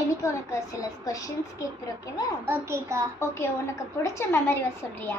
இன்னைக்கு உனக்கு சில கொஸ்டின்ஸ் கேட்குறேன், ஓகேவா? ஓகேக்கா. ஓகே, உனக்கு பிடிச்ச மெமரி வர சொல்றியா?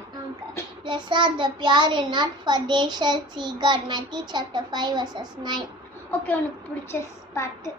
Blessed the pure in heart, for they shall see God. Matthew chapter 5 verses 9. Okay, உனக்கு பிடிச்ச பாட்டு?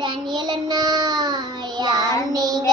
டேனியல் அண்ணா யார் நீங்க?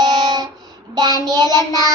டேனியல் அண்ணா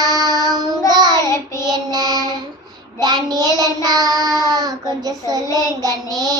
உங்க அழைப்பு என்ன? டேனியல் அண்ணா கொஞ்சம் சொல்லுங்கண்ணே,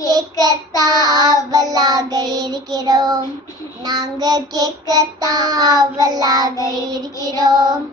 கேட்கத்தான் ஆவலாக இருக்கிறோம். நாங்க கேட்கத்தான் ஆவலாக இருக்கிறோம்.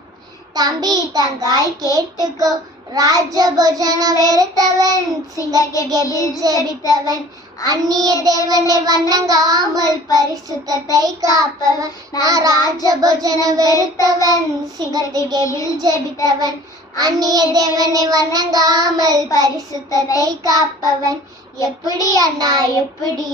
தம்பி தங்காய் கேட்டுக்கோ, ராஜபோஜனம் வெறுத்தவன், சிங்கக்கெபில் ஜெபித்தவன், அந்நிய தேவனை வணங்காமல் பரிசுத்தத்தை காப்பவன். நான் ராஜபோஜனம் வெறுத்தவன், சிங்கக்கெபில் ஜெபித்தவன், அந்நிய தேவனை வணங்காமல் பரிசுத்தத்தை காப்பவன். எப்படி அண்ணா எப்படி?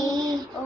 ஓ,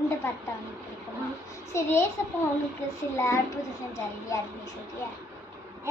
இந்த பாட்டு தான் உனக்கு பிடிக்குமா? சரி, ஏசப்பா உங்களுக்கு சில அற்புதம் செஞ்சாரு இல்லையா, அது நீ சொல்றியா?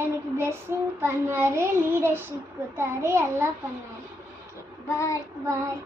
எனக்கு பிளெஸிங் பண்ணாரு, லீடர்ஷிப் கொடுத்தாரு, எல்லாம் பண்ணாரு. பாய் பாய்.